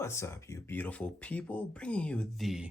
What's up, you beautiful people? Bringing you the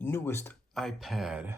newest iPad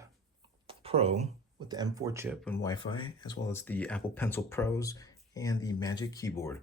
Pro with the M4 chip and Wi-Fi, as well as the Apple Pencil Pros and the Magic Keyboard.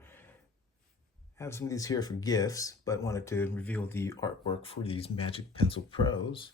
I have some of these here for gifts, but wanted to reveal the artwork for these Magic Pencil Pros.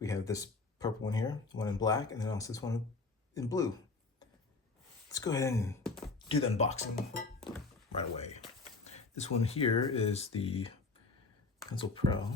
We have this purple one here, one in black, and then also this one in blue. Let's go ahead and do the unboxing right away. This one here is the Pencil Pro.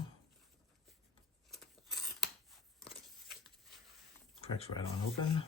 Cracks right on open.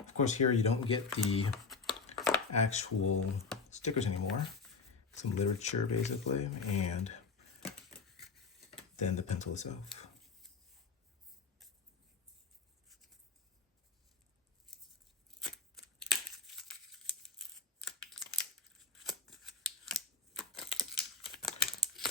Of course, here you don't get the actual stickers anymore. Some literature basically, and then the pencil itself.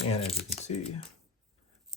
And as you can see,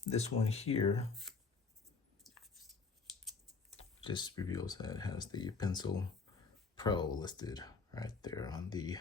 this one here just reveals that it has the Pencil Pro listed right there on the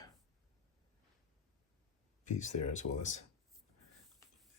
piece there, as well as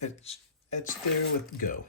etched there with Go.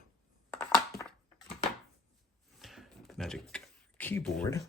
Magic Keyboard.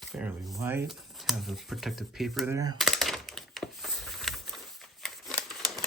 Fairly light, has a protective paper there.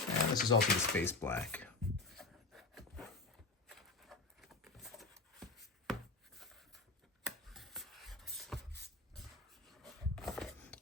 And this is also the space black.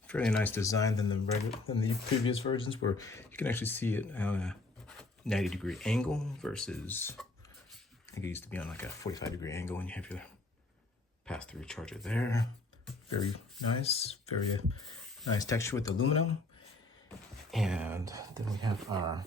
Fairly nice design than the previous versions, where you can actually see it at a 90-degree angle versus, I think it used to be on like a 45-degree angle, and you have your pass-through charger there. Very nice texture with aluminum. And then we have our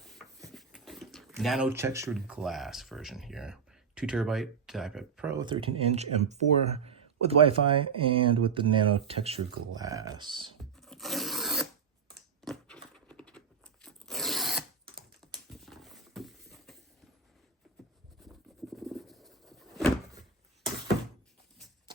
nano-textured glass version here. 2 terabyte iPad Pro, 13-inch M4 with Wi-Fi and with the nano-textured glass.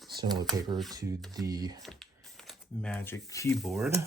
Similar paper to the Magic Keyboard,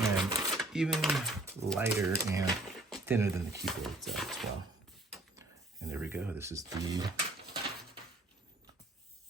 and even lighter and thinner than the keyboard itself as well. And there we go. This is the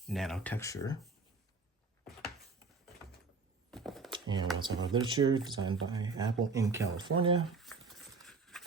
nano-texture. And we also have our literature designed by Apple in California.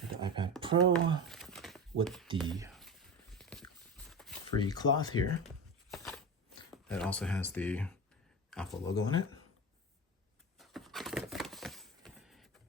The iPad Pro with the free cloth here that also has the Apple logo on it.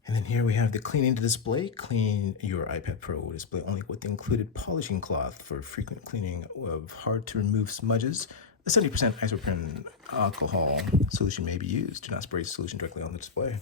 And then here we have the cleaning display. Clean your iPad Pro display only with the included polishing cloth for frequent cleaning of hard to remove smudges. A 70% isoprene alcohol solution may be used. Do not spray solution directly on the display.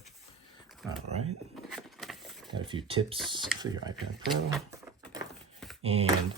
All right. Got a few tips for your iPad Pro. And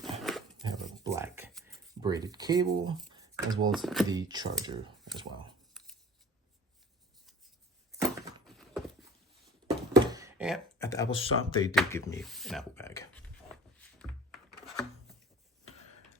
I have a black braided cable, as well as the charger as well. And at the Apple shop, they did give me an Apple bag.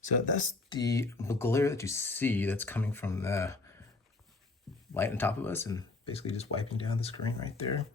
So that's the glare that you see that's coming from the light on top of us and basically just wiping down the screen right there.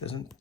Doesn't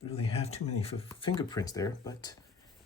really have too many fingerprints there, but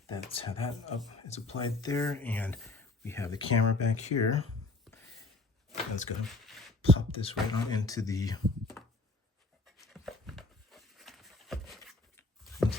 that's how that is applied there. And we have the camera back here. Let's go pop this right on into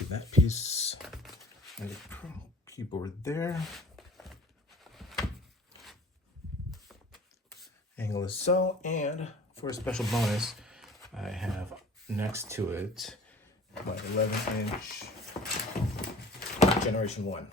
that piece and the keyboard there. Angle is so, and for a special bonus, I have next to it my 11-inch Generation 1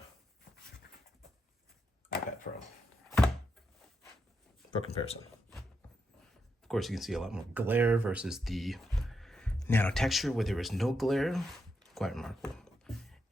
iPad Pro for comparison. Of course, you can see a lot more glare versus the nano-texture where there is no glare. Quite remarkable.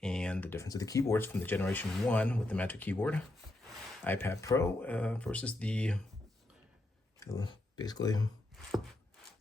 And the difference of the keyboards from the Generation 1 with the Magic Keyboard iPad Pro versus the basically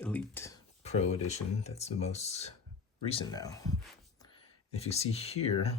Elite Pro Edition. That's the most recent now. If you see here,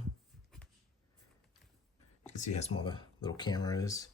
you can see how small the little camera is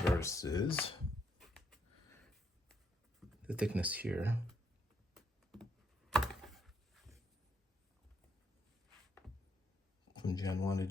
versus the thickness here. From Gen 1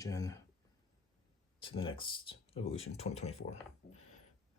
to the next evolution, 2024.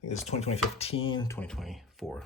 I think this is 2015, 2024.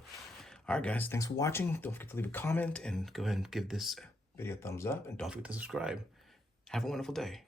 All right, guys, thanks for watching. Don't forget to leave a comment and go ahead and give this video a thumbs up, and don't forget to subscribe. Have a wonderful day.